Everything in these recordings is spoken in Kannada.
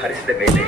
ಹರಿಸಿದ ಮೇಲೆ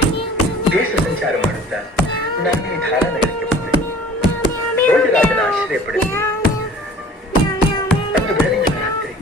ದೇಶ ಸಂಚಾರ ಮಾಡುತ್ತಾ ನಾನು ಈ ಧಾರಾನಗರಕ್ಕೆ ಬಂದೆ. ಭೋಜರಾಜನ ಆಶ್ರಯ ಪಡೆದು ಅಂದು ಬೆಳಗಿನ ರಾತ್ರಿ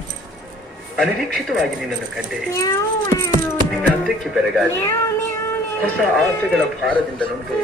ಅನಿರೀಕ್ಷಿತವಾಗಿ ನಿನ್ನನ್ನು ಕಂಡೆ. ನಿನ್ನ ಅಂದಕ್ಕೆ ಬೆರಗಾಗಿ ಹೊಸ ಆಸೆಗಳ ಭಾರದಿಂದ ನೊಂದು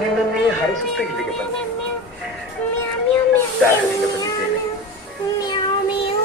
ನಿನ್ನನ್ನೇ ಹರಸುತ್ತಾ ಇಲ್ಲಿಗೆ ಬಂದೆ. ದಾಹದಿಂದ ಬಂದಿದ್ದೇನೆ.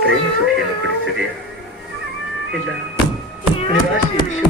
ಪ್ರೇಮ ಸುಖಿಯನ್ನು ಕುಡಿಸಿದೆಯಾ? ಇಲ್ಲ, ನಿರಾಶೆಯ ವಿಷಯ